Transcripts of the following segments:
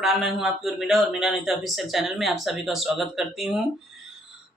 प्रणाम। मैं हूं आपकी उर्मिला नेता ऑफिशियल चैनल में आप सभी का स्वागत करती हूं।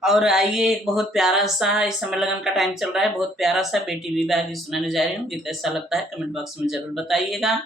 और आइए, एक बहुत प्यारा सा, इस समय लगन का टाइम चल रहा है, बहुत प्यारा सा बेटी विवाह गीत सुनाने जा रही हूँ। गीत कैसा लगता है कमेंट बॉक्स में जरूर बताइएगा।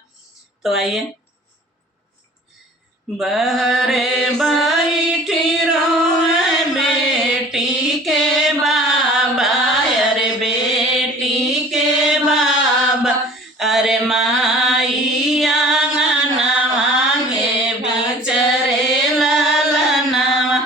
तो आइए। बहरे बैठी रोए बेटी के बाबा, अरे बेटी के बाबा, अरे माई आंगनवा के बिचरे ललनवा,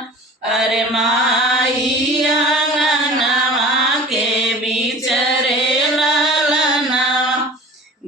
अरे माई आंगनवा के बिचरे ललनवा,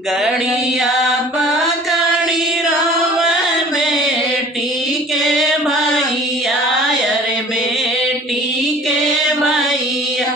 गड़िया पकड़ी रोवे बेटी के भैया, अरे बेटी के भैया,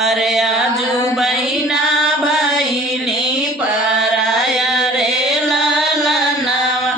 अरे आजू बहिना भैली पराया रे ललनवा,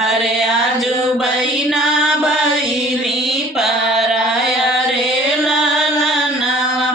अरे आजू बहिना भैली पराया रे ललनवा,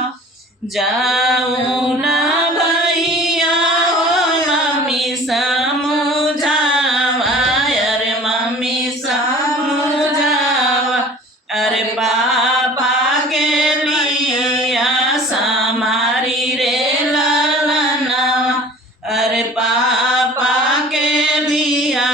जाऊं ना भैया हो मम्मी समझावा, अरे मम्मी समझावा, अरे पापा के लिया समारी रे ललनवा, अरे पापा के लिया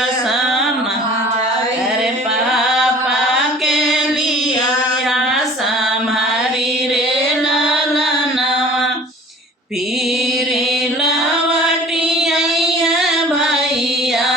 अरे पापा के लिया समारी रे ललनवा, फिर लवटी आइया भैया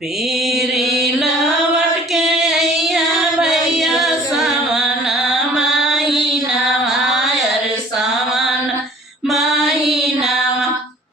फिर लवट के आइया भैया सावन महीनावा, अरे सावन महीनावा,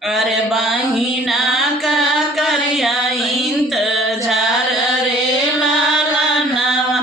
अरे बहिना का करिया इंतजार रे ललनवा,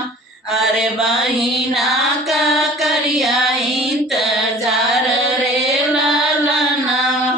अरे बहिना का करिया इंतजार रे ललनवा,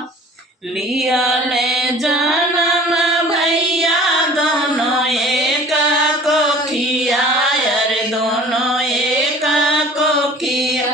लिया ले जन्म भैया दोनों एक कोखिया, अरे दोनों एक कोखिया,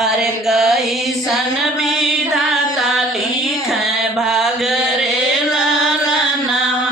अरे कैसन विधाता लिखे भाग रे ललनवा,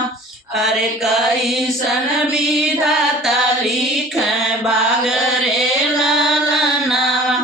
अरे कैसन विधाता लिखे भाग रे ललनवा,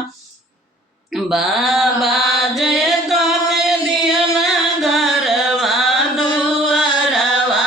बाबा जय तो के दियला घरवा दुआरवा,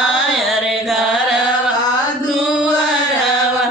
अरे घरवा दुआरवा,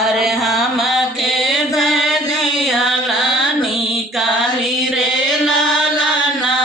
अरे हम के दे दियला निकाली रे ललनवा,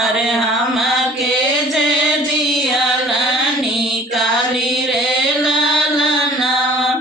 अरे हम के जे दियला निकाली रे ललनवा,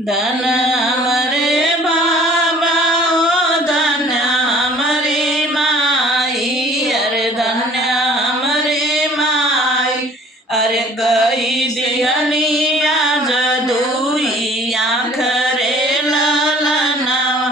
धन हमरे बाबा ओ धन हमरे माई, अरे धन्य हमरे माई, अरे गई दियलिया जदुई आँख रे ललनवा,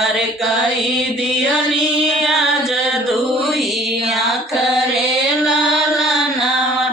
अरे गई दियलिया जदुई आँख रे ललनवा,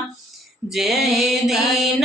जे दिन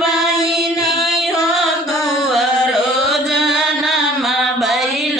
बहिनी हो तुअरो जनम भइल,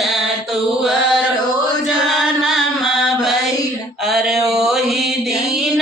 तुअरो जनम भइल, अरे ओही दिन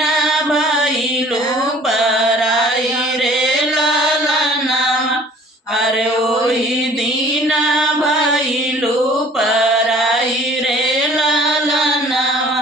भइलू पराई रे ललनवा, अरे ओही दिन भइलू पराई रे ललनवा,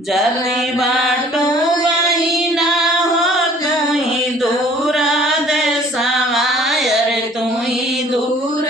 जल्दी बाटू बहिना हो तुही दूर देशवा, अरे तुही दूर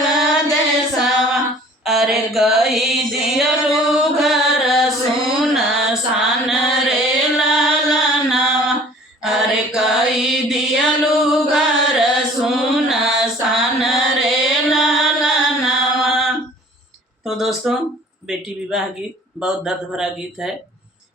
देशवा, अरे गई दियलू घर सुन सान रे ललनवा, अरे गई दियलू घर सुन सान रे ललनवा। तो दोस्तों, बेटी विवाह गीत बहुत दर्द भरा गीत है।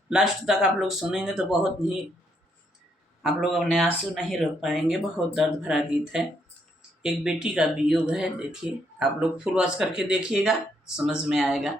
लास्ट तक आप लोग सुनेंगे तो बहुत ही आप लोग अपने आंसू नहीं रोक पाएंगे। बहुत दर्द भरा गीत है, एक बेटी का वियोग है। देखिए, आप लोग फुल वॉच करके देखिएगा, समझ में आएगा।